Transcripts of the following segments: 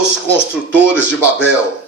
Os construtores de Babel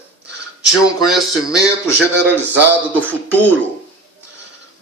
tinham um conhecimento generalizado do futuro,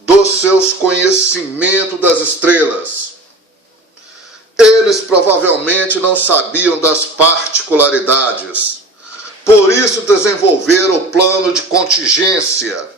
dos seus conhecimentos das estrelas. Eles provavelmente não sabiam das particularidades, por isso desenvolveram o plano de contingência.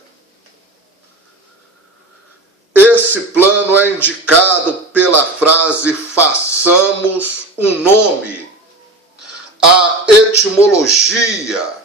Esse plano é indicado pela frase façamos um nome. A etimologia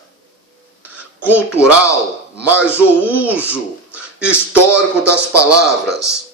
cultural, mas o uso histórico das palavras,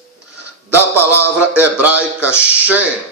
da palavra hebraica Shem,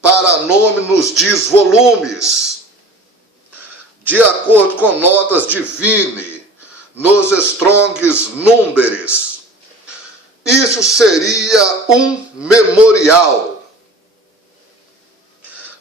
para nome nos diz volumes, de acordo com notas de Vine, nos Strong's Numbers. Isso seria um memorial,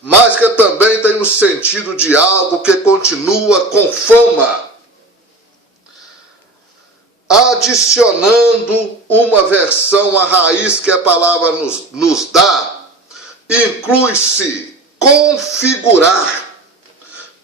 mas que também tem o sentido de algo que continua com fama. Adicionando uma versão à raiz que a palavra nos dá, inclui-se configurar.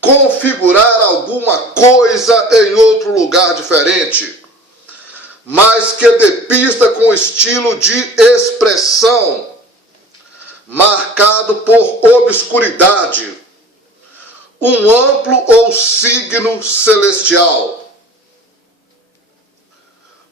Configurar alguma coisa em outro lugar diferente, mas que depista com estilo de expressão marcado por obscuridade, um amplo ou signo celestial.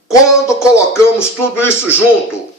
Quando colocamos tudo isso junto,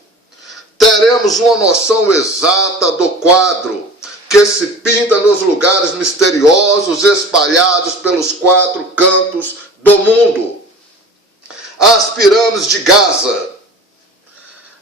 teremos uma noção exata do quadro que se pinta nos lugares misteriosos espalhados pelos 4 cantos do mundo. As pirâmides de Gaza,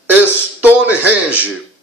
Stonehenge,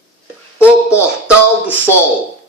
o Portal do Sol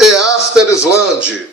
e Asterisland,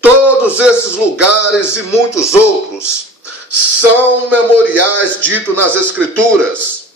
todos esses lugares e muitos outros são memoriais ditos nas Escrituras.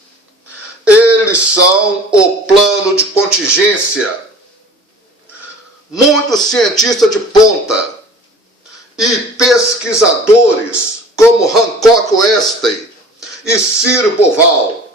Eles são o plano de contingência. Muitos cientistas de ponta e pesquisadores como Hancock Weston e Ciro Boval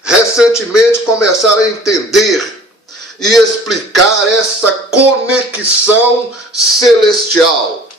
recentemente começaram a entender e explicar essa conexão celestial.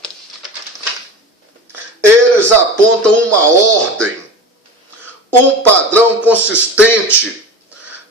Eles apontam uma ordem, um padrão consistente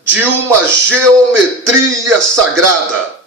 de uma geometria sagrada,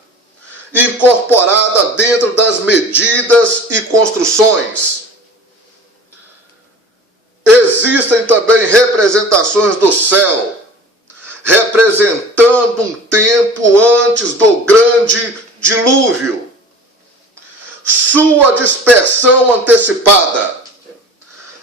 incorporada dentro das medidas e construções. Existem também representações do céu, representando um tempo antes do grande dilúvio, sua dispersão antecipada.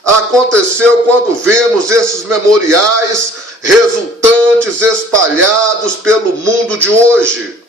Aconteceu quando vemos esses memoriais resultantes espalhados pelo mundo de hoje.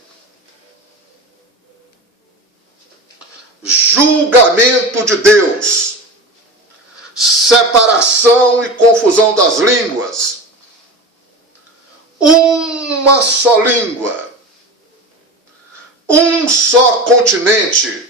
Julgamento de Deus, separação e confusão das línguas, uma só língua, um só continente.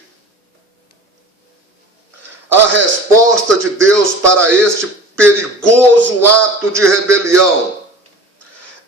A resposta de Deus para este perigoso ato de rebelião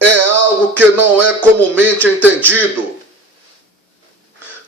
é algo que não é comumente entendido.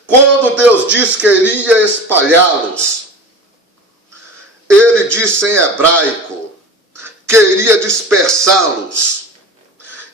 Quando Deus diz que iria espalhá-los, Ele disse em hebraico que iria dispersá-los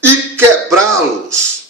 e quebrá-los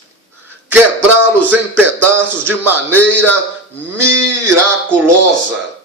em pedaços de maneira miraculosa.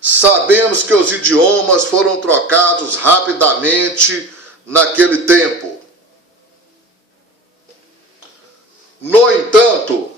Sabemos que os idiomas foram trocados rapidamente naquele tempo. No entanto,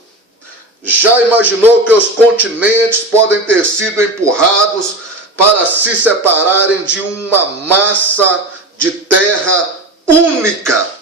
já imaginou que os continentes podem ter sido empurrados para se separarem de uma massa de terra única?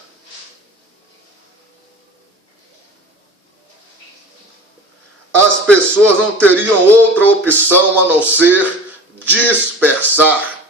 As pessoas não teriam outra opção a não ser dispersar.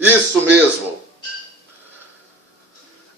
Isso mesmo.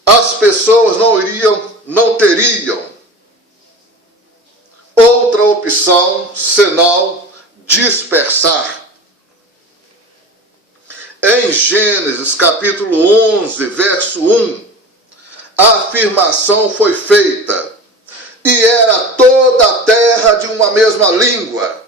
As pessoas não teriam outra opção senão dispersar. Em Gênesis capítulo 11, verso 1, a afirmação foi feita: e era toda a terra língua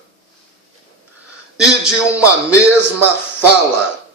e de uma mesma fala.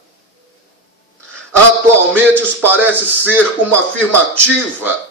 Atualmente isso parece ser uma afirmativa,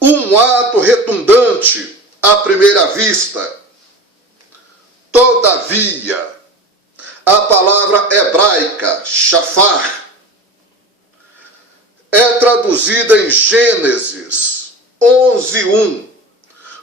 um ato redundante à primeira vista. Todavia, a palavra hebraica, shafar, é traduzida em Gênesis 11:1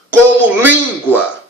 como língua.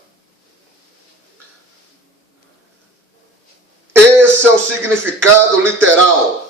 Esse é o significado literal.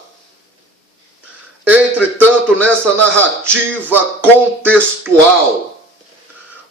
Entretanto, nessa narrativa contextual,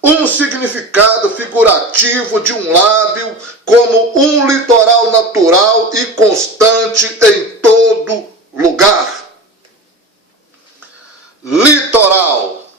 um significado figurativo de um lábio como um litoral natural e constante em todo lugar. Litoral,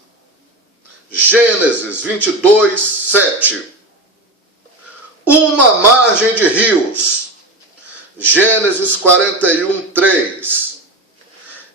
Gênesis 22:7. Uma margem de rios, Gênesis 41:3.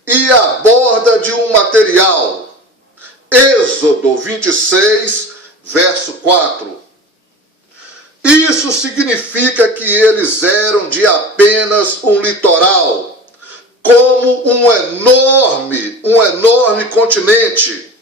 E a borda de um material, Êxodo 26, verso 4. Isso significa que eles eram de apenas um litoral, como um enorme continente.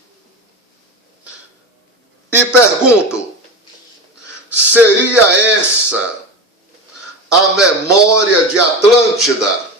E pergunto, seria essa a memória de Atlântida?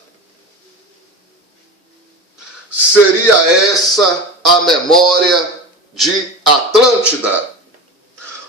Seria essa a memória de Atlântida?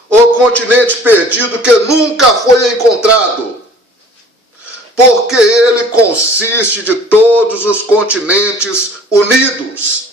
O continente perdido que nunca foi encontrado, porque ele consiste de todos os continentes unidos.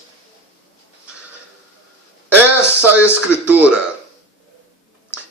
Essa escritura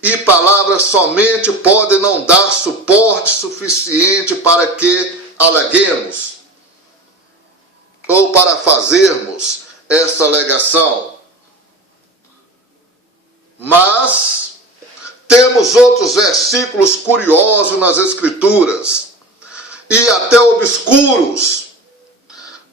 e palavras somente podem não dar suporte suficiente para que aleguemos, ou para fazermos essa alegação. Mas temos outros versículos curiosos nas Escrituras, e até obscuros,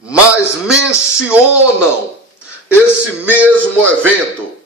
mas mencionam esse mesmo evento.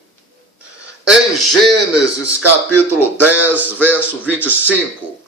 Em Gênesis capítulo 10, verso 25,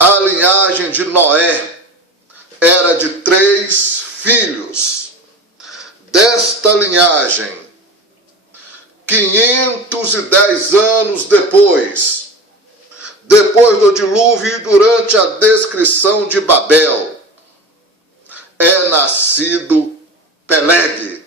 a linhagem de Noé era de 3 filhos. Desta linhagem, 510 anos depois do dilúvio e durante a descrição de Babel, é nascido Peleg.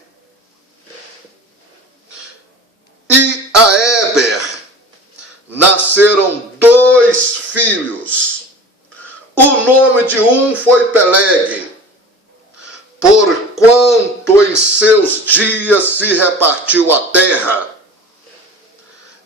E a Éber nasceram 2 filhos. O nome de um foi Peleg, porquanto em seus dias se repartiu a terra.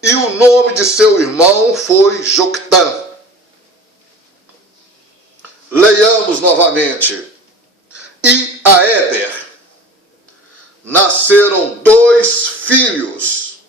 E o nome de seu irmão foi Joctã. Leiamos novamente. E a Éber nasceram 2 filhos.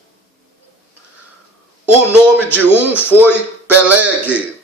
O nome de um foi Peleg,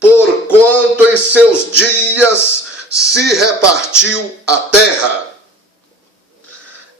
porquanto em seus dias se repartiu a terra.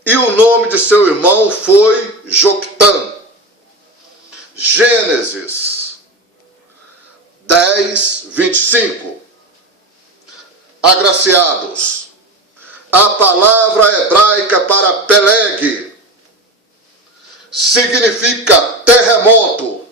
E o nome de seu irmão foi Joctã. Gênesis 10, 25. Agraciados, a palavra hebraica para Peleg significa terremoto.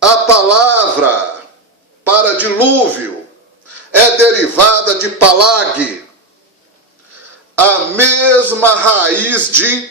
A palavra para dilúvio é derivada de Palag, a mesma raiz de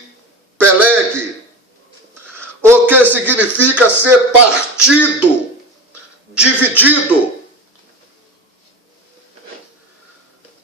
Peleg, o que significa ser partido, dividido.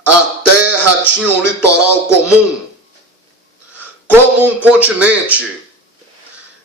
A terra tinha um litoral comum, como um continente,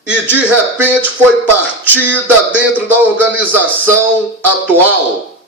e de repente foi partida dentro da organização atual.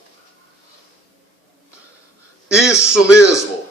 Isso mesmo,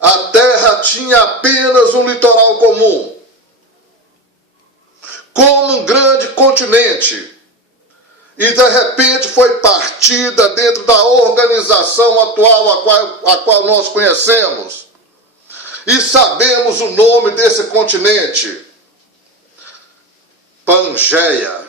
a terra tinha apenas um litoral comum, como um grande continente, e de repente foi partida dentro da organização atual a qual nós conhecemos. E sabemos o nome desse continente: Pangeia.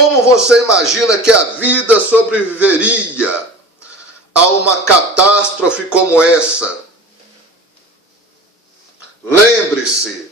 Como você imagina que a vida sobreviveria a uma catástrofe como essa? Lembre-se,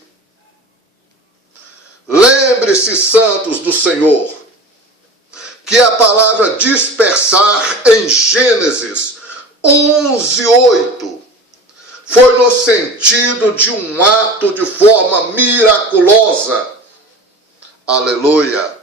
santos do Senhor, que a palavra dispersar em Gênesis 11:8 foi no sentido de um ato de forma miraculosa. Aleluia!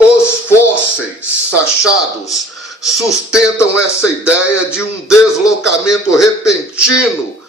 Os fósseis achados sustentam essa ideia de um deslocamento repentino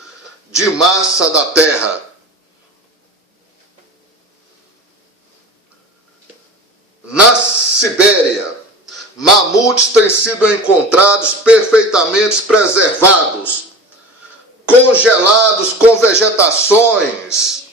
de massa da Terra. Na Sibéria, mamutes têm sido encontrados perfeitamente preservados, congelados com vegetações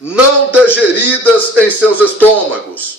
não digeridas em seus estômagos.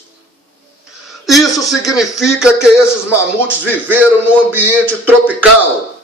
Isso significa que esses mamutes viveram num ambiente tropical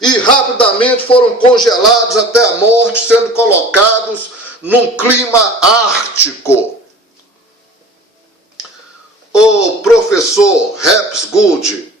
e rapidamente foram congelados até a morte, sendo colocados num clima ártico. O professor Hapgood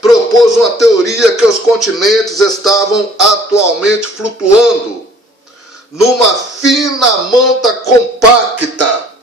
propôs uma teoria que os continentes estavam atualmente flutuando numa fina manta compacta,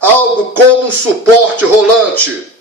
algo como um suporte rolante,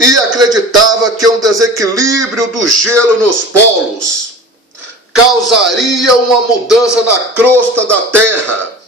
e acreditava que um desequilíbrio do gelo nos polos causaria uma mudança na crosta da Terra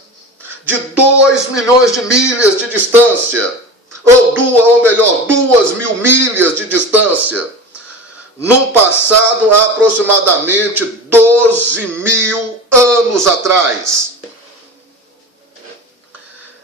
de 2 milhões de milhas de distância, ou 2 mil milhas de distância, num passado aproximadamente 12 mil anos atrás.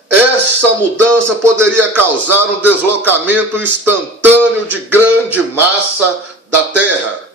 Essa mudança poderia causar um deslocamento instantâneo de grande massa da Terra.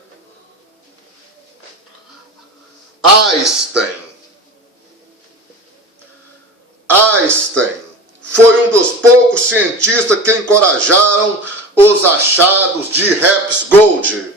Einstein foi um dos poucos cientistas que encorajaram os achados de Hapgood.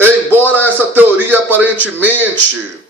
Embora essa teoria aparentemente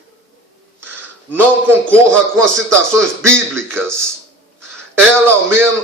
não concorra com as citações bíblicas, ela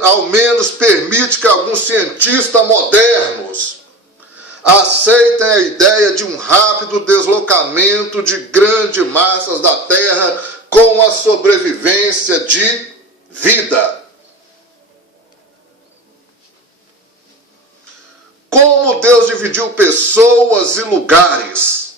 ao menos permite que alguns cientistas modernos aceitem a ideia de um rápido deslocamento de grandes massas da Terra com a sobrevivência de vida. Como Deus dividiu pessoas e lugares,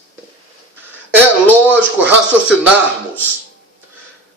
é lógico raciocinarmos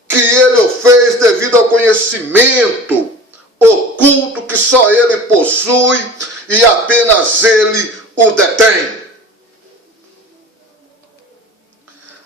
que Ele o fez devido ao conhecimento oculto que só Ele possui e apenas Ele o detém.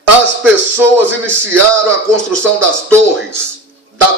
As pessoas iniciaram a construção da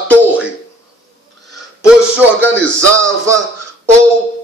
torre, pois se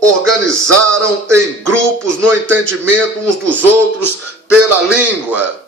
organizaram em grupos no entendimento uns dos outros pela língua.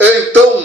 Então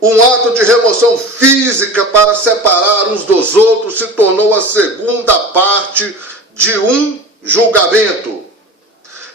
um ato de remoção física para separar uns dos outros se tornou a segunda parte de um julgamento.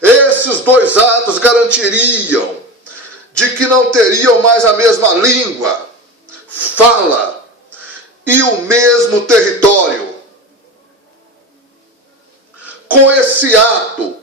Esses dois atos garantiriam de que não teriam mais a mesma língua, fala e o mesmo território. Com esse ato,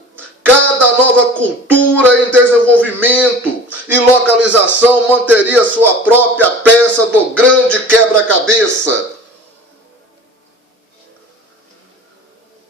cada nova cultura em desenvolvimento e localização manteria sua própria peça do grande quebra-cabeça.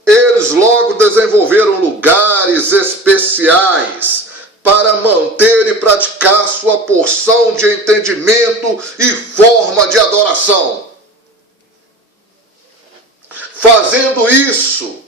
Eles logo desenvolveram lugares especiais para manter e praticar sua porção de entendimento e forma de adoração. Fazendo isso,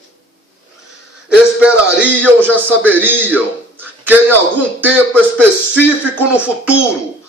esperariam, já saberiam que em algum tempo específico no futuro,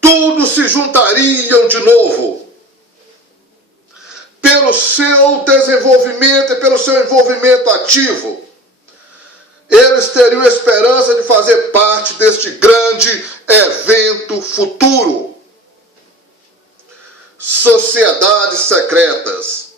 tudo se juntariam de novo. Pelo seu desenvolvimento e pelo seu envolvimento ativo, eles teriam esperança de fazer parte deste grande evento futuro. Sociedades secretas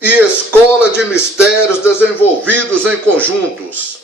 e escola de mistérios desenvolvidos em conjuntos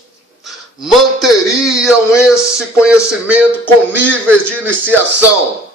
manteriam esse conhecimento com níveis de iniciação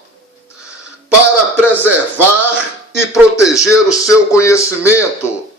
para preservar e proteger o seu conhecimento.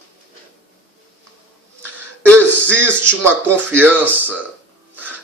Existe uma confiança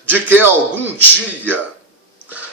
de que algum dia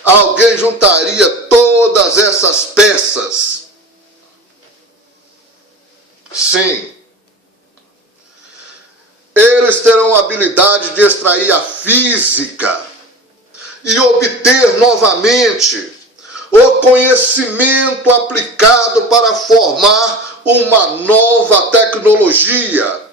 alguém juntaria todas essas peças. Sim. Eles terão a habilidade de extrair a física e obter novamente o conhecimento aplicado para formar uma nova tecnologia.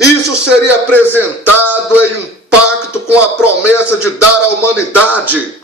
Isso seria apresentado em um pacto com a promessa de dar à humanidade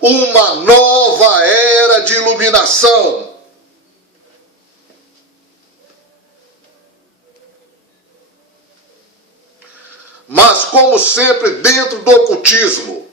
uma nova era de iluminação. Mas, como sempre, dentro do ocultismo,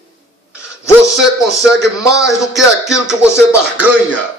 você consegue mais do que aquilo que você barganha.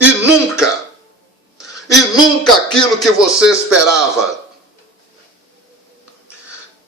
E nunca aquilo que você esperava.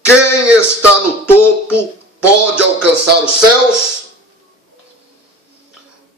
Quem está no topo pode alcançar os céus?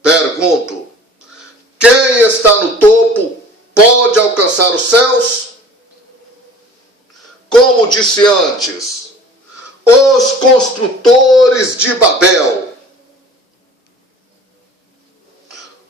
Pergunto. Quem está no topo pode alcançar os céus? Como disse antes, os construtores de Babel.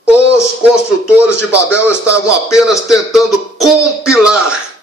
Os construtores de Babel estavam apenas tentando compilar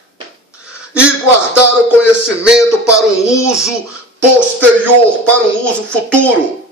e guardar o conhecimento para um uso posterior, para um uso futuro.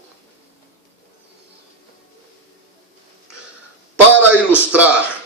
Para ilustrar,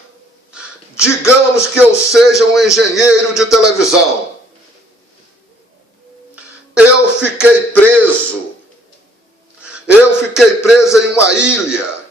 digamos que eu seja um engenheiro de televisão. Eu fiquei preso em uma ilha.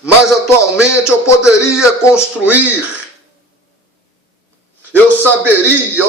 Mas atualmente eu poderia construir. Eu saberia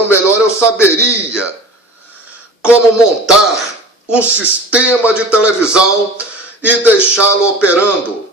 como montar um sistema de televisão e deixá-lo operando.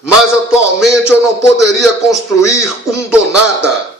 Mas atualmente eu não poderia construir um do nada,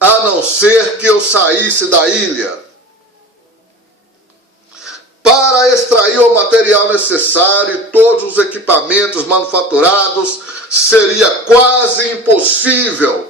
a não ser que eu saísse da ilha. Para extrair o material necessário e todos os equipamentos manufaturados, seria quase impossível.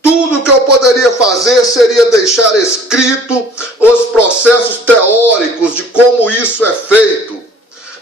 Tudo que eu poderia fazer seria deixar escrito os processos teóricos de como isso é feito,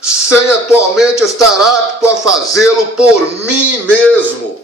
sem atualmente estar apto a fazê-lo por mim mesmo.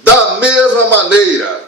Da mesma maneira,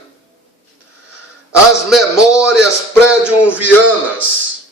as memórias pré-diluvianas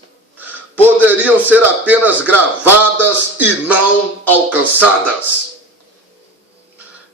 poderiam ser apenas gravadas e não alcançadas.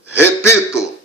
Repito,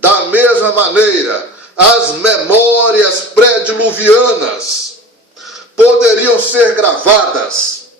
da mesma maneira, as memórias pré-diluvianas poderiam ser gravadas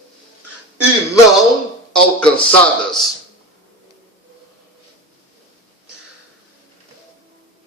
e não alcançadas.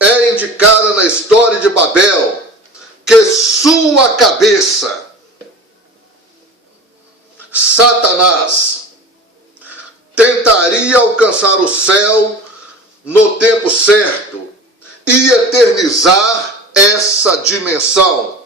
É indicada na história de Babel que sua cabeça, Satanás, tentaria alcançar o céu no tempo certo e eternizar essa dimensão.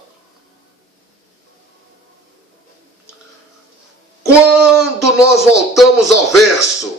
Quando nós voltamos ao verso,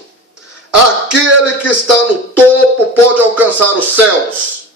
aquele que está no topo pode alcançar os céus.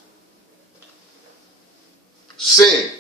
Sim.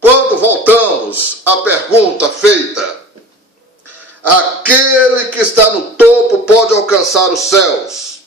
Quando voltamos à pergunta feita, aquele que está no topo pode alcançar os céus.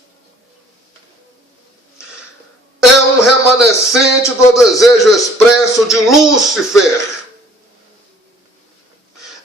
É um remanescente do desejo expresso de Lúcifer.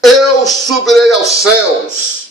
Eu subirei aos céus,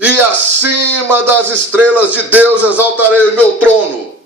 e acima das estrelas de Deus exaltarei o meu trono.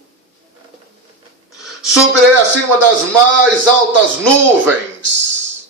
Subirei acima das mais altas nuvens,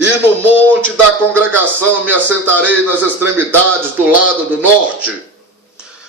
e no monte da congregação me assentarei nas extremidades do lado do norte.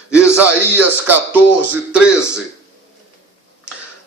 Isaías 14:13.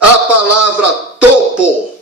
A palavra topo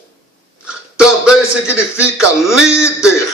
também significa líder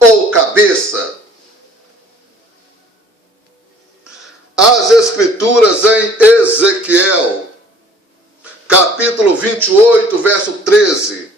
ou cabeça. as Escrituras em Ezequiel, capítulo 28, verso 13,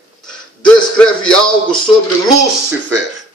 descreve algo sobre Lúcifer.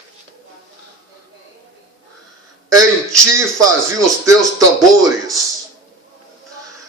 Em ti faziam os teus tambores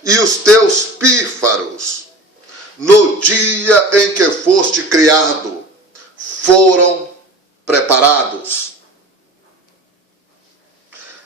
e os teus pífaros, no dia em que foste criado, foram preparados.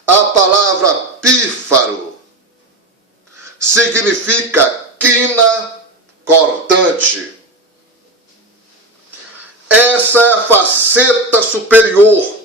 A palavra pífaro significa quina cortante. Essa é a faceta superior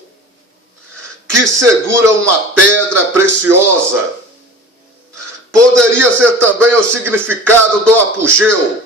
que segura uma pedra preciosa. Poderia ser também o significado do apogeu,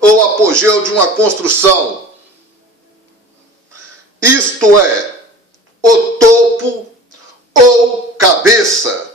ou apogeu de uma construção. Isto é, o topo ou cabeça.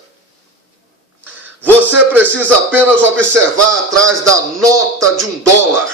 Você precisa apenas observar atrás da nota de $1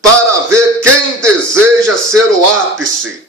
para ver quem deseja ser o ápice.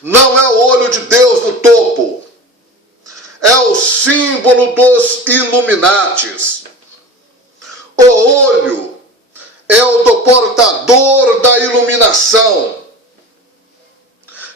Não é o olho de Deus no topo, é o símbolo dos Illuminatis. O olho é o do portador da iluminação,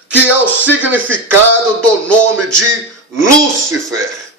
que é o significado do nome de Lúcifer.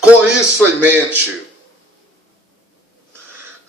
Com isso em mente,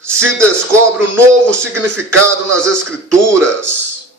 se descobre um novo significado nas Escrituras,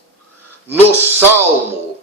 no Salmo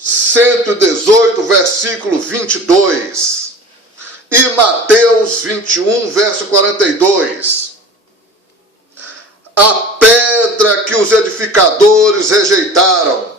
118, versículo 22, e Mateus 21, verso 42. A pedra que os edificadores rejeitaram,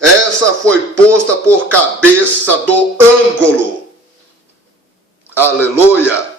essa foi posta por cabeça do ângulo. Aleluia!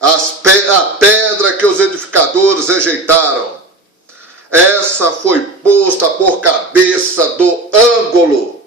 A pedra que os edificadores rejeitaram, essa foi posta por cabeça do ângulo.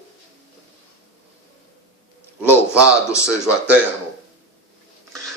Louvado seja o Eterno.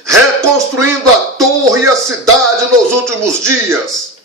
Reconstruindo a torre e a cidade nos últimos dias.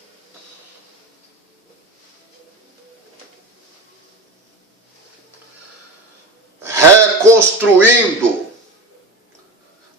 Reconstruindo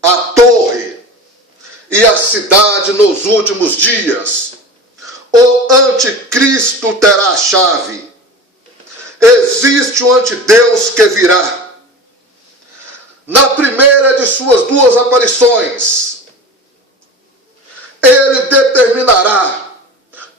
a torre e a cidade nos últimos dias. O anticristo terá a chave. Existe um antideus que virá. Na primeira de suas 2 aparições, ele determinará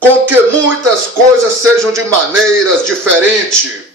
com que muitas coisas sejam de maneiras diferentes.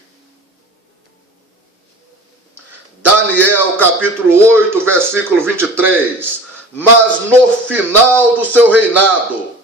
Daniel capítulo 8, versículo 23. Mas no final do seu reinado,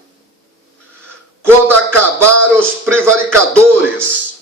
quando acabarem os prevaricadores,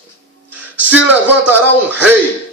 se levantará um rei,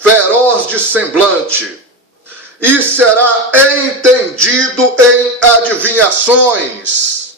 feroz de semblante, e será entendido em adivinhações.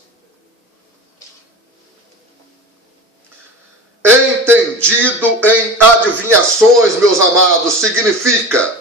Entendido em adivinhações, meus amados, significa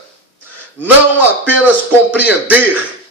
não apenas compreender,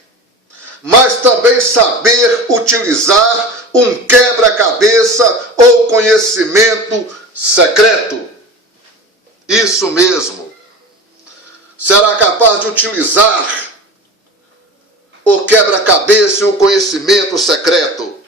mas também saber utilizar um quebra-cabeça ou conhecimento secreto. Isso mesmo. Será capaz de utilizar o quebra-cabeça e o conhecimento secreto.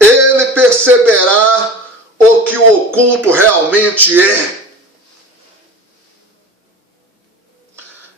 Ele perceberá o que o oculto realmente é.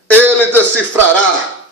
Ele decifrará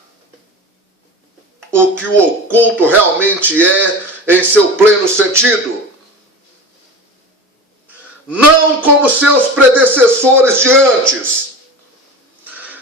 o que o oculto realmente é em seu pleno sentido. Não como seus predecessores de antes.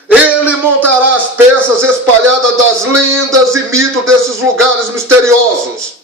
Ele montará as peças espalhadas das lendas e mitos desses lugares misteriosos,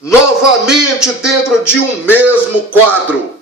novamente dentro de um mesmo quadro.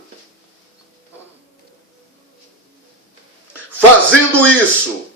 Fazendo isso,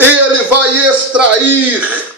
ele vai extrair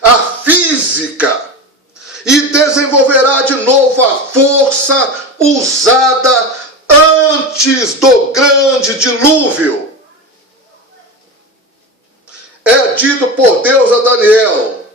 a física e desenvolverá de novo a força usada antes do grande dilúvio. É dito por Deus a Daniel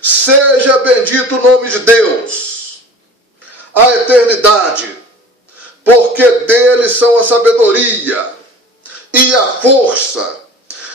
Seja bendito o nome de Deus, a eternidade, porque dele são a sabedoria e a força,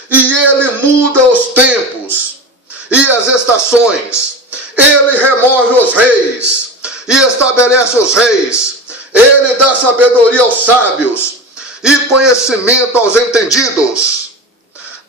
e ele muda os tempos e as estações, ele remove os reis e estabelece os reis, ele dá sabedoria aos sábios e conhecimento aos entendidos.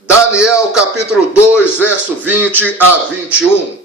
Daniel capítulo 2, verso 20 a 21.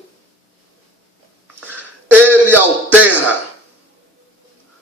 Ele altera,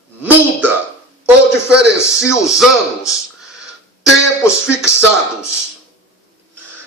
muda ou diferencia os anos, tempos fixados.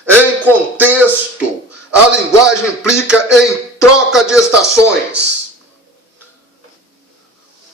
Em contexto, a linguagem implica em troca de estações,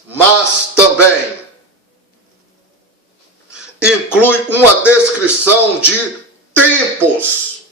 mas também inclui uma descrição de tempos.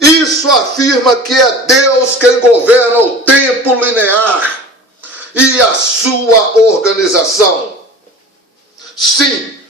Isso afirma que é Deus quem governa o tempo linear e a sua organização. Sim,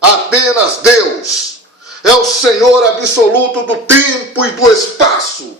apenas Deus é o Senhor absoluto do tempo e do espaço,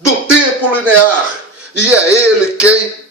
do tempo linear, e é Ele quem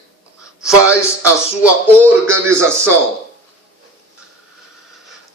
faz a sua organização.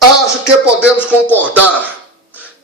Acho que podemos concordar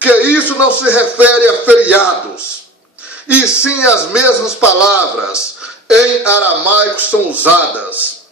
que isso não se refere a feriados, e sim as mesmas palavras em aramaico são usadas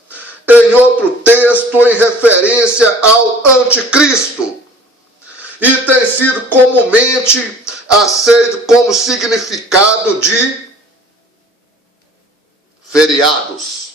em outro texto em referência ao anticristo, e tem sido comumente aceito como significado de feriados.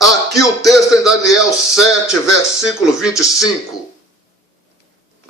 Aqui o texto em Daniel 7, versículo 25.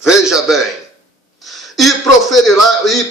Veja bem. E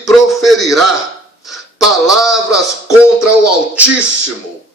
proferirá palavras contra o Altíssimo,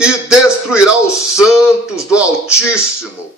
e destruirá os santos do Altíssimo,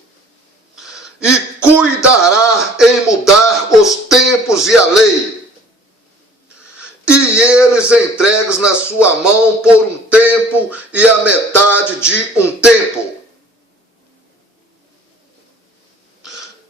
e cuidará em mudar os tempos e a lei, e eles entregues na sua mão por um tempo e a metade de um tempo.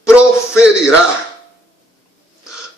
Proferirá.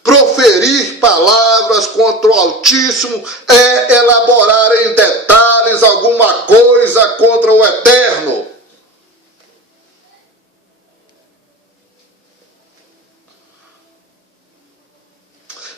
Proferir palavras contra o Altíssimo é elaborar em detalhes alguma coisa contra o Eterno.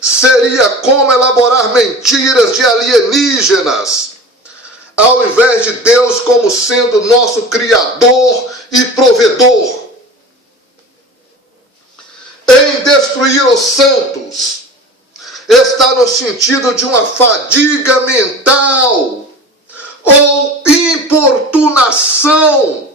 Seria como elaborar mentiras de alienígenas, ao invés de Deus como sendo nosso Criador e provedor. Em destruir os santos, está no sentido de uma fadiga mental ou importunação.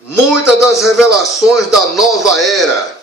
Muitas das revelações da nova era,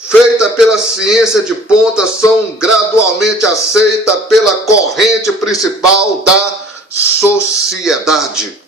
feitas pela ciência de ponta, são gradualmente aceitas pela corrente principal da sociedade.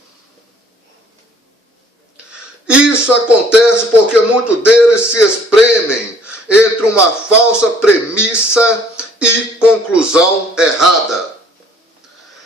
Isso acontece porque muitos deles se espremem entre uma falsa premissa e conclusão errada.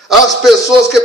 As pessoas que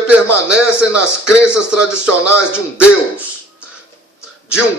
permanecem nas crenças tradicionais de um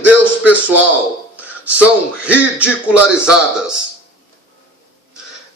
Deus pessoal, são ridicularizadas.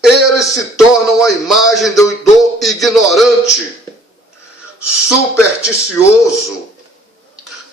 Eles se tornam a imagem do ignorante, supersticioso,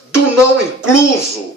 do não incluso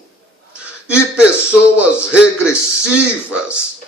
e pessoas regressivas.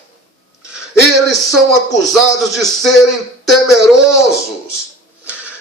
Eles são acusados de serem temerosos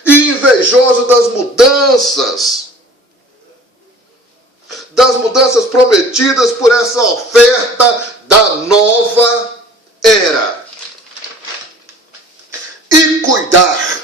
e invejosos das mudanças prometidas por essa oferta da nova era. E cuidar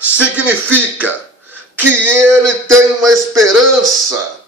significa que ele tem uma esperança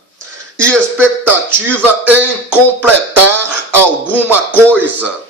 e expectativa em completar alguma coisa.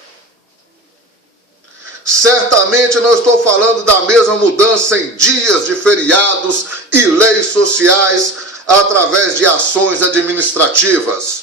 Certamente não estou falando da mesma mudança em dias de feriados e leis sociais através de ações administrativas.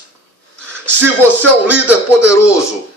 Se você é um líder poderoso,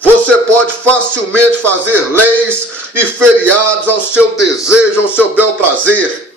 você pode facilmente fazer leis e feriados ao seu desejo, ao seu bel prazer.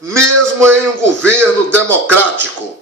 mesmo em um governo democrático.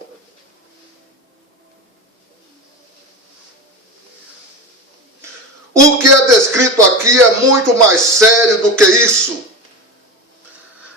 O que é descrito aqui é muito mais sério do que isso.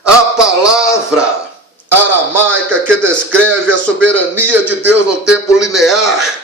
A palavra aramaica que descreve a soberania de Deus no tempo linear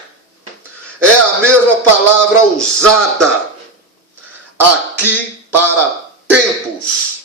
é a mesma palavra usada aqui para tempos.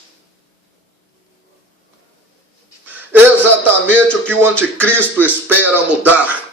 Exatamente o que o anticristo espera mudar.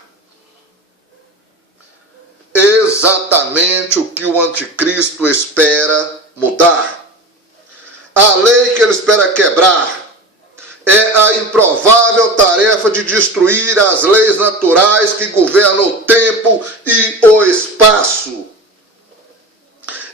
Exatamente o que o anticristo espera mudar. A lei que ele espera quebrar é a improvável tarefa de destruir as leis naturais que governam o tempo e o espaço.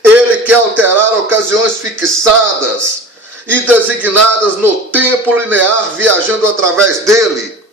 Ele quer alterar ocasiões fixadas e designadas no tempo linear, viajando através dele,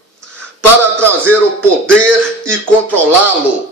para trazer o poder e controlá-lo.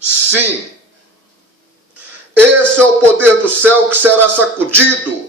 Sim, esse é o poder do céu que será sacudido.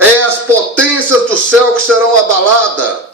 É as potências do céu que serão abaladas,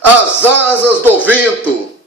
as asas do vento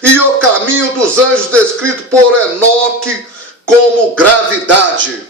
e o caminho dos anjos descrito por Enoque como gravidade.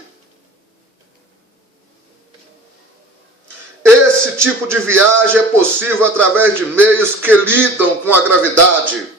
Esse tipo de viagem é possível através de meios que lidam com a gravidade.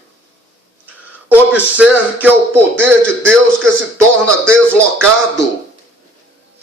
Observe que é o poder de Deus que se torna deslocado.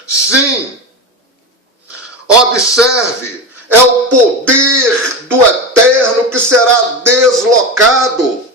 Sim. Observe, é o poder do Eterno que será deslocado.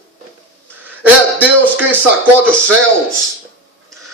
É Deus quem sacode os céus,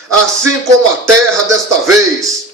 assim como a terra desta vez.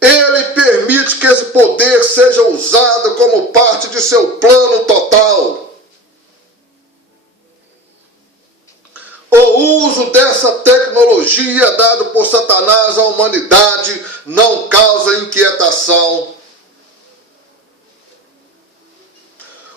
Ele permite que esse poder seja usado como parte de seu plano total. O uso dessa tecnologia dado por Satanás à humanidade não causa inquietação.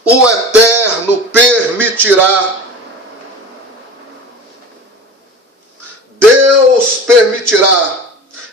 O Eterno permitirá. Deus permitirá.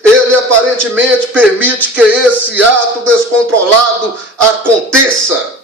Ele aparentemente permite que esse ato descontrolado aconteça.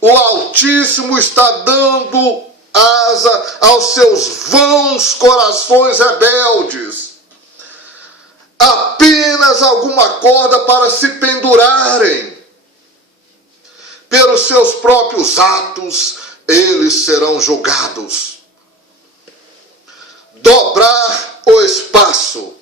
O Altíssimo está dando asa aos seus vãos corações rebeldes. Apenas alguma corda para se pendurarem. Pelos seus próprios atos, eles serão julgados. Dobrar o espaço.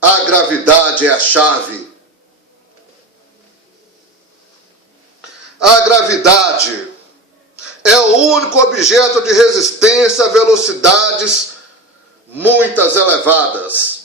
A gravidade é a chave. A gravidade é o único objeto de resistência a velocidades muitas elevadas.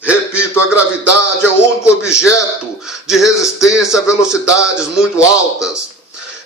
Repito, a gravidade é o único objeto de resistência a velocidades muito altas.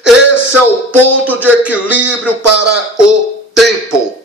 Esse é o ponto de equilíbrio para o tempo.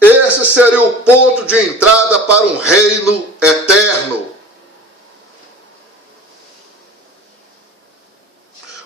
Esse seria o ponto de entrada para um reino eterno.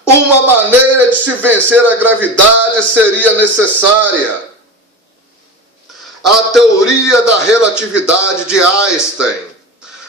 Uma maneira de se vencer a gravidade seria necessária. A teoria da relatividade de Einstein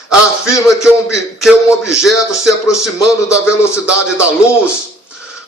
afirma que um objeto se aproximando da velocidade da luz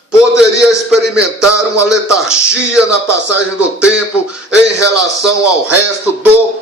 poderia experimentar uma letargia na passagem do tempo em relação ao resto do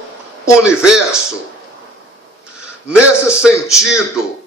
universo. Nesse sentido,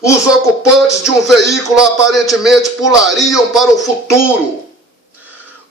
os ocupantes de um veículo aparentemente pulariam para o futuro,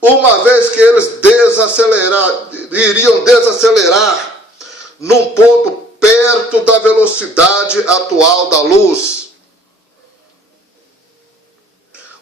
uma vez que eles iriam desacelerar num ponto perto da velocidade atual da luz.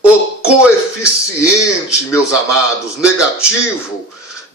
O coeficiente, meus amados, negativo,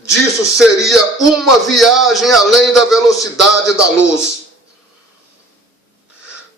disso seria uma viagem além da velocidade da luz.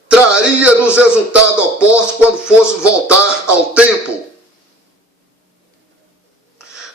Traria-nos resultado oposto quando fosse voltar ao tempo.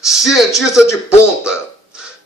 Cientista de ponta,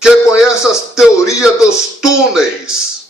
que conhece as teorias dos túneis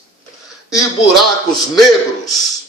e buracos negros,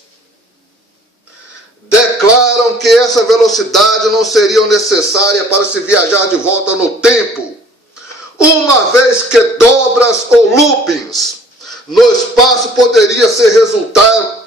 declaram que essa velocidade não seria necessária para se viajar de volta no tempo, uma vez que dobras ou loopings no espaço poderia se resultar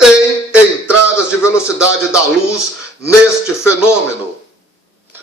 em entradas de velocidade da luz neste fenômeno.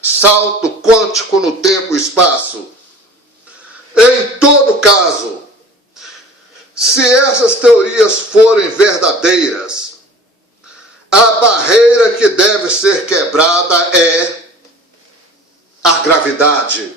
Salto quântico no tempo e espaço. Em todo caso, se essas teorias forem verdadeiras, a barreira que deve ser quebrada é a gravidade.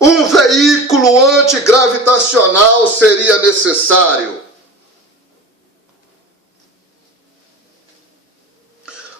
Um veículo antigravitacional seria necessário.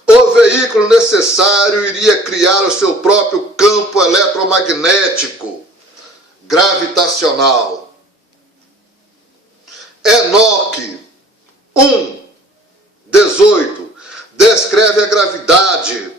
O veículo necessário iria criar o seu próprio campo eletromagnético gravitacional. Enoque 1:18 descreve a gravidade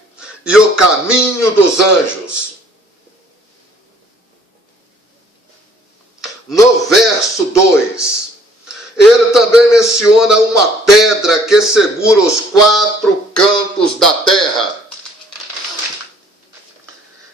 e o caminho dos anjos. No verso 2, ele também menciona uma pedra que segura os 4 cantos da terra.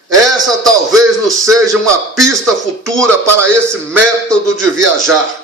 Essa talvez nos seja uma pista futura para esse método de viajar.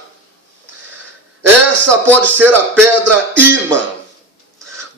Essa pode ser a pedra ímã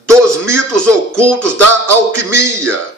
dos mitos ocultos da alquimia.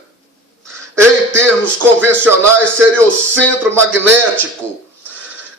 Em termos convencionais, seria o centro magnético,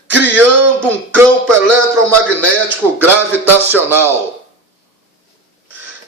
criando um campo eletromagnético gravitacional.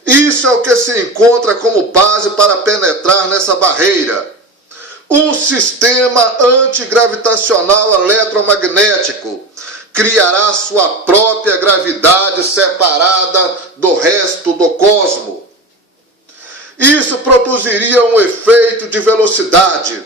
Isso é o que se encontra como base para penetrar nessa barreira. Um sistema antigravitacional eletromagnético criará sua própria gravidade separada do resto do cosmos. Isso produziria um efeito de velocidade,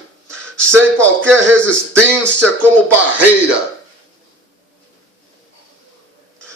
sem qualquer resistência como barreira.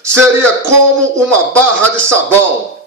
Seria como uma barra de sabão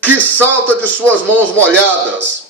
que salta de suas mãos molhadas,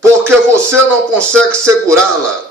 porque você não consegue segurá-la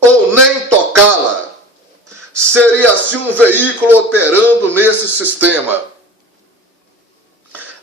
ou nem tocá-la. Seria assim um veículo operando nesse sistema.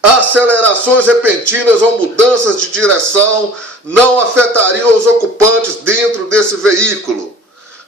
Acelerações repentinas ou mudanças de direção não afetariam os ocupantes dentro desse veículo,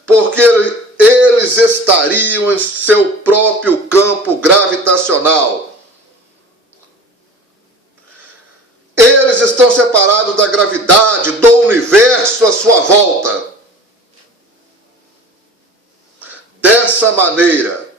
porque eles estariam em seu próprio campo gravitacional. Eles estão separados da gravidade, do universo à sua volta. Dessa maneira,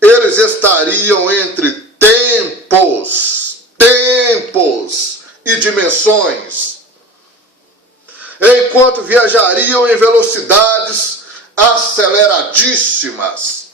eles estariam entre tempos e dimensões, enquanto viajariam em velocidades aceleradíssimas.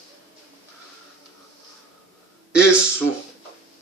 Isso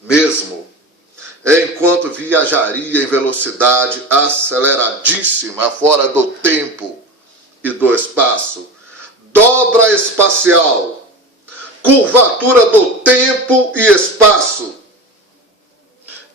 mesmo, enquanto viajaria em velocidade aceleradíssima fora do tempo e do espaço. Dobra espacial, curvatura do tempo e espaço.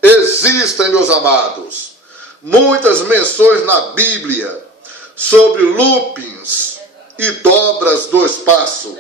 Existem, meus amados, muitas menções na Bíblia sobre loopings e dobras do espaço.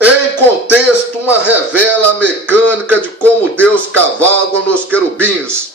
Em contexto, uma revela a mecânica de como Deus cavalga nos querubins,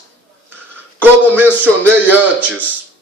como mencionei antes.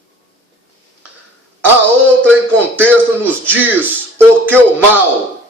A outra, em contexto, nos diz o que o mal,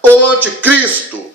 o anticristo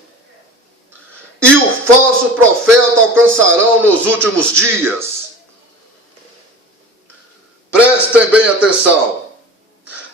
e o falso profeta alcançarão nos últimos dias. Prestem bem atenção.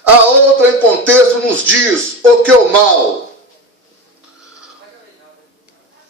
A outra, em contexto, nos diz o que o mal,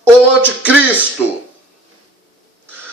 o anticristo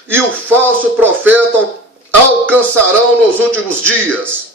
e o falso profeta alcançarão nos últimos dias,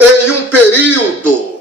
em um período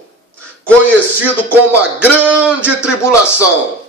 conhecido como a Grande Tribulação.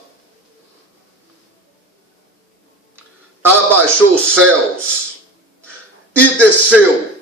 Abaixou os céus e desceu,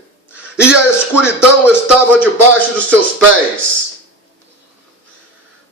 e a escuridão estava debaixo dos seus pés.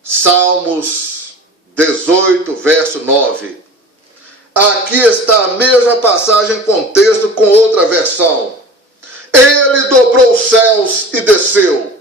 Salmos 18, verso 9. Aqui está a mesma passagem em contexto com outra versão. Ele dobrou os céus e desceu.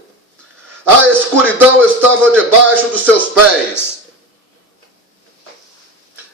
A escuridão estava debaixo dos seus pés.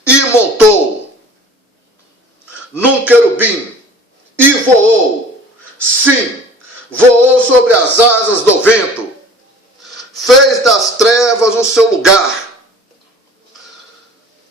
E montou num querubim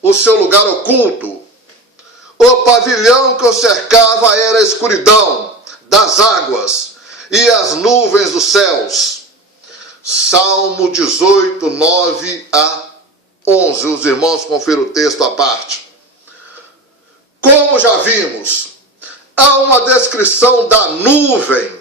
o seu lugar oculto. O pavilhão que o cercava era a escuridão das águas e as nuvens dos céus. Salmo 18, 9 a 11. Os irmãos confiram o texto à parte. Como já vimos, há uma descrição da nuvem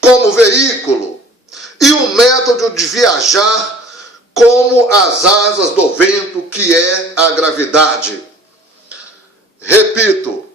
como veículo e um método de viajar como as asas do vento, que é a gravidade. Repito,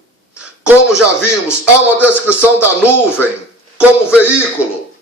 como já vimos, há uma descrição da nuvem como veículo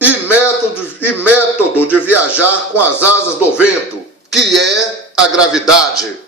e método de viajar com as asas do vento, que é a gravidade.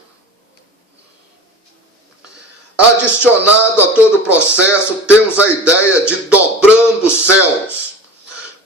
Adicionado a todo o processo, temos a ideia de dobrando os céus,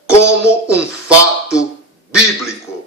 como um fato bíblico.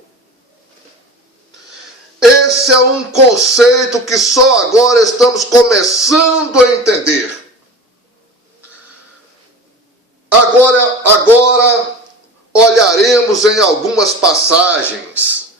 Esse é um conceito que só agora estamos começando a entender. Agora olharemos em algumas passagens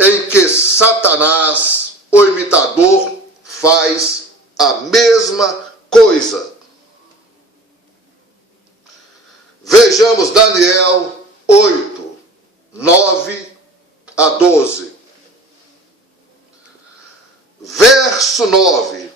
em que Satanás, o imitador, faz a mesma coisa. Vejamos Daniel 8, 9 a 12. Verso 9.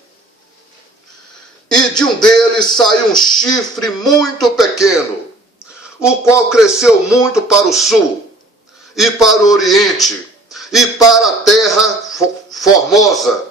E de um deles saiu um chifre muito pequeno, o qual cresceu muito para o sul, e para o oriente, e para a terra formosa.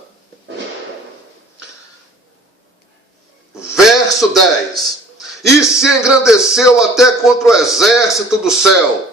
Verso 10. E se engrandeceu até contra o exército do céu,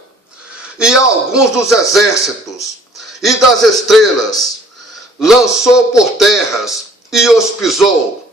e alguns dos exércitos, e das estrelas, lançou por terras, e os pisou.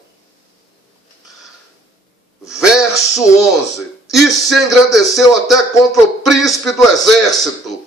Verso 11. E se engrandeceu até contra o príncipe do exército,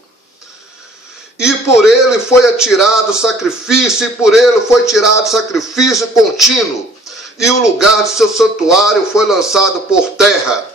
e por ele foi atirado sacrifício, e por ele foi tirado sacrifício contínuo, e o lugar de seu santuário foi lançado por terra.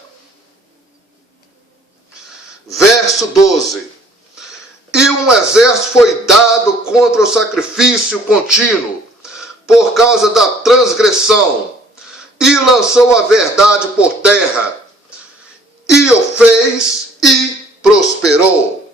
Verso 12. E um exército foi dado contra o sacrifício contínuo, por causa da transgressão, e lançou a verdade por terra, e o fez e prosperou.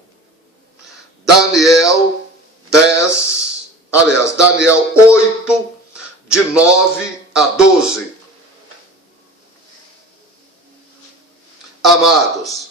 Daniel 8, de 9 a 12. Amados,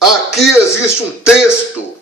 aqui existe um texto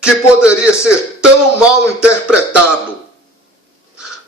que poderia ser tão mal interpretado,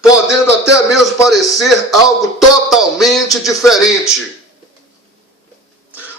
podendo até mesmo parecer algo totalmente diferente.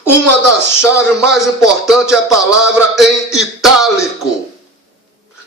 Uma das chaves mais importantes é a palavra em itálico,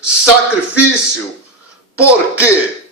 sacrifício. Por quê?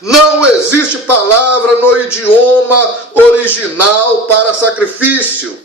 Não existe palavra no idioma original para sacrifício.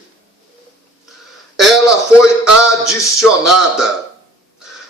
Ela foi adicionada,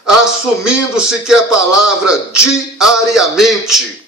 assumindo-se que a palavra diariamente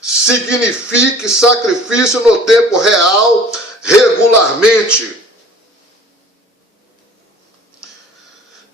signifique sacrifício no tempo real, regularmente.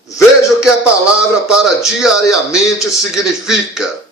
Veja o que a palavra para diariamente significa: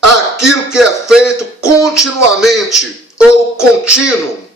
aquilo que é feito continuamente ou contínuo,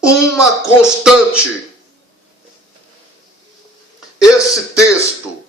uma constante. Esse texto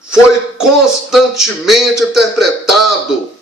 foi constantemente interpretado,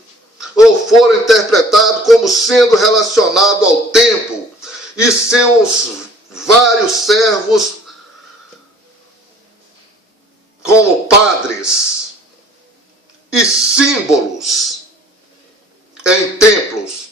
ou foram interpretados como sendo relacionado ao tempo e seus vários servos como padres e símbolos em templos.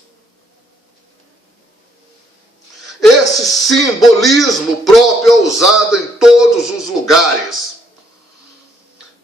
Esse simbolismo próprio é usado em todos os lugares.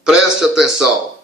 Preste atenção.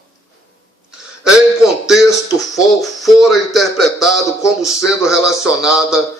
Em contexto fora interpretado como sendo relacionada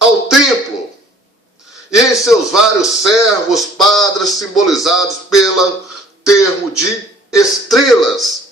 ao templo e em seus vários servos, padres, simbolizados pelo termo de estrelas.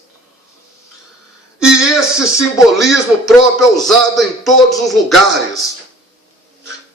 E esse simbolismo próprio é usado em todos os lugares,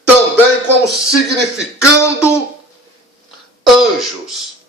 também como significando anjos.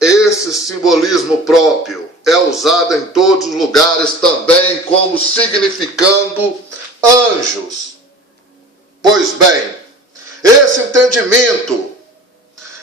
Esse simbolismo próprio é usado em todos os lugares também como significando anjos. Pois bem, esse entendimento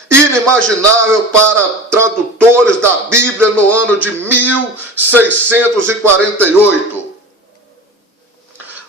inimaginável para tradutores da Bíblia no ano de 1648,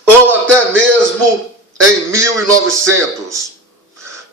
ou até mesmo em 1900,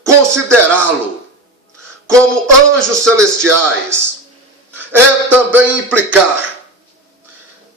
considerá-lo como anjos celestiais é também implicar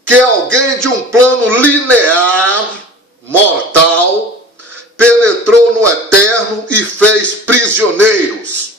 que alguém de um plano linear, mortal, penetrou no eterno e fez prisioneiros.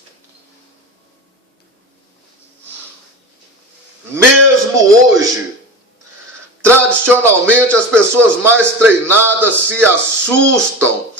Mesmo hoje, tradicionalmente as pessoas mais treinadas se assustam,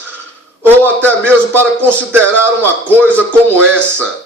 ou até mesmo para considerar uma coisa como essa.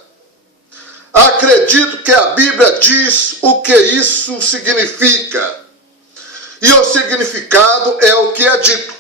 Acredito que a Bíblia diz o que isso significa, e o significado é o que é dito.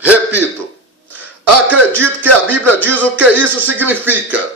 Repito, acredito que a Bíblia diz o que isso significa,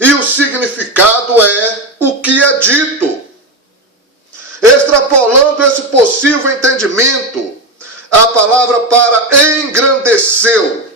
e o significado é o que é dito. Extrapolando esse possível entendimento, a palavra para engrandeceu,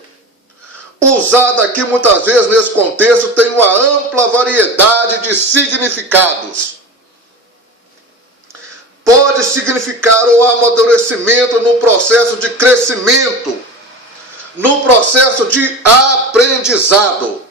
usada aqui muitas vezes nesse contexto, tem uma ampla variedade de significados. Pode significar o amadurecimento no processo de crescimento, no processo de aprendizado.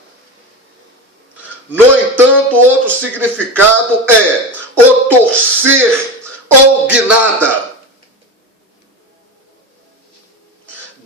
No entanto, outro significado é o torcer ou guinada.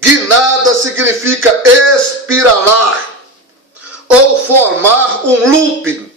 Guinada significa espiralar ou formar um looping.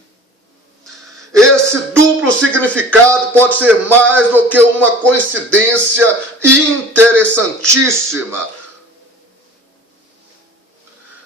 Esse duplo significado pode ser mais do que uma coincidência interessantíssima.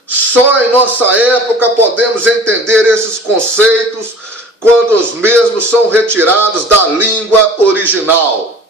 Só em nossa época podemos entender esses conceitos quando os mesmos são retirados da língua original.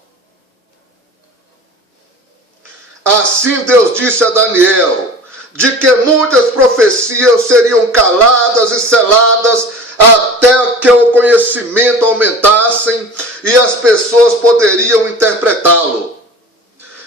Assim Deus disse a Daniel, de que muitas profecias seriam caladas e seladas até que o conhecimento aumentassem e as pessoas poderiam interpretá-lo.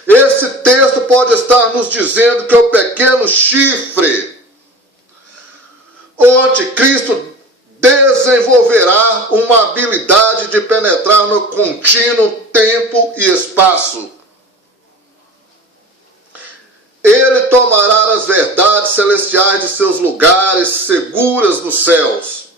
Esse texto pode estar nos dizendo que o pequeno chifre, o anticristo, desenvolverá uma habilidade de penetrar no contínuo tempo e espaço. Ele tomará as verdades celestiais de seus lugares seguras nos céus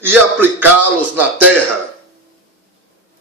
e aplicá-los na terra.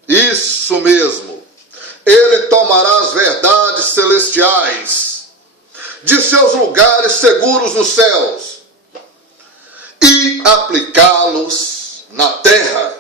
Isso mesmo. Ele tomará as verdades celestiais de seus lugares seguros nos céus e aplicá-los na terra.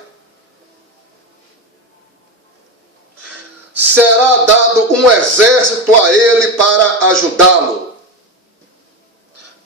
Será dado um exército a ele para ajudá-lo.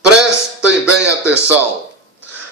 Prestem bem atenção.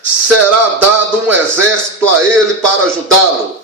Será dado um exército a ele para ajudá-lo.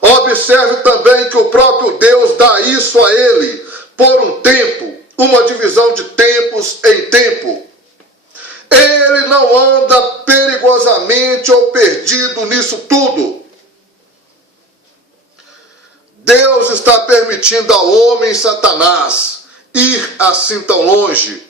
Observe também que o próprio Deus dá isso a ele por um tempo, uma divisão de tempos em tempo. Ele não anda perigosamente ou perdido nisso tudo. Deus está permitindo ao homem Satanás ir assim tão longe.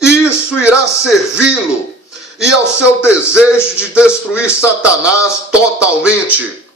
Isso irá servi-lo e ao seu desejo de destruir Satanás totalmente.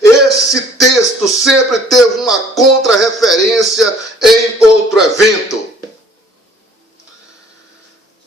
Esse texto sempre teve uma contra-referência em outro evento.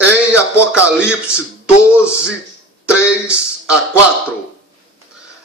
Em Apocalipse 12, 3 a 4.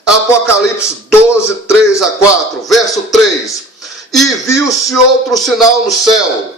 Apocalipse 12, 3 a 4, verso 3. E viu-se outro sinal no céu,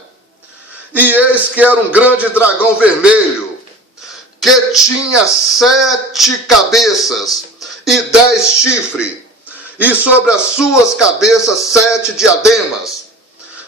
e eis que era um grande dragão vermelho, que tinha 7 cabeças e 10 chifres, e sobre as suas cabeças 7 diademas.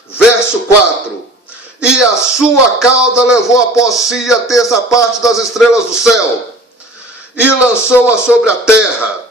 Verso 4. E a sua cauda levou após si a terça parte das estrelas do céu, e lançou-a sobre a terra,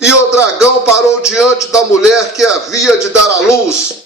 E o dragão parou diante da mulher que havia de dar à luz,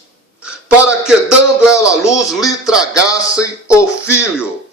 para que, dando ela à luz, lhe tragassem o filho.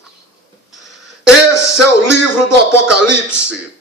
Esse é o livro do Apocalipse.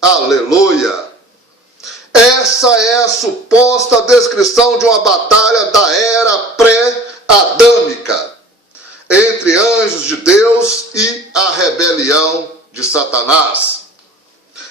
Aleluia! Essa é a suposta descrição de uma batalha da era pré-adâmica entre anjos de Deus e a rebelião de Satanás.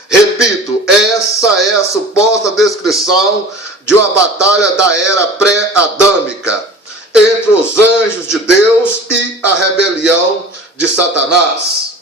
Repito, essa é a suposta descrição de uma batalha da era pré-adâmica entre os anjos de Deus e a rebelião de Satanás.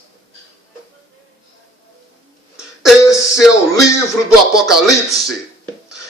Esse é o livro do Apocalipse.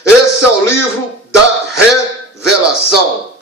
Esse é o livro da revelação.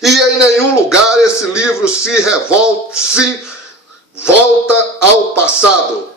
E em nenhum lugar esse livro se volta ao passado.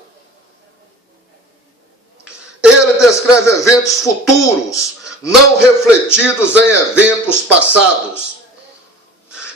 Ele descreve eventos futuros, não refletidos em eventos passados.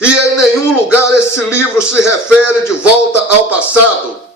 E em nenhum lugar esse livro se refere de volta ao passado.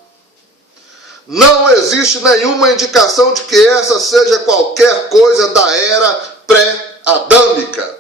Não existe nenhuma indicação de que essa seja qualquer coisa da era pré-adâmica.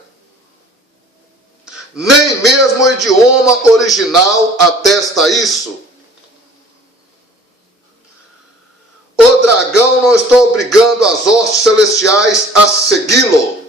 Nem mesmo o idioma original atesta isso. O dragão não está obrigando as hostes celestiais a segui-lo.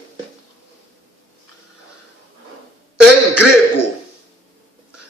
Em grego,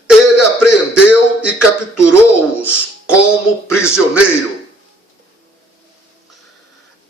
ele apreendeu e capturou-os como prisioneiro.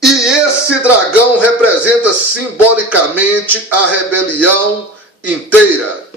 E esse dragão representa simbolicamente a rebelião inteira.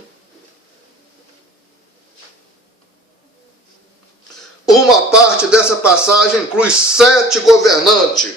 Uma parte dessa passagem inclui 7 governantes,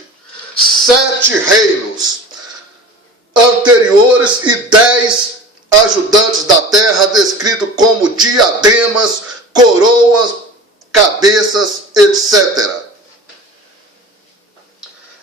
7 reinos anteriores e 10 ajudantes da terra, descritos como diademas, coroas, cabeças, etc.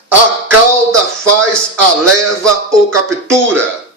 A cauda faz a leva ou captura.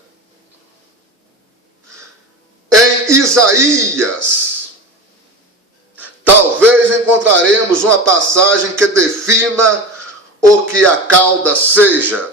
Em Isaías, talvez encontraremos uma passagem que defina o que a cauda seja.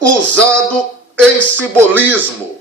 Usado em simbolismo.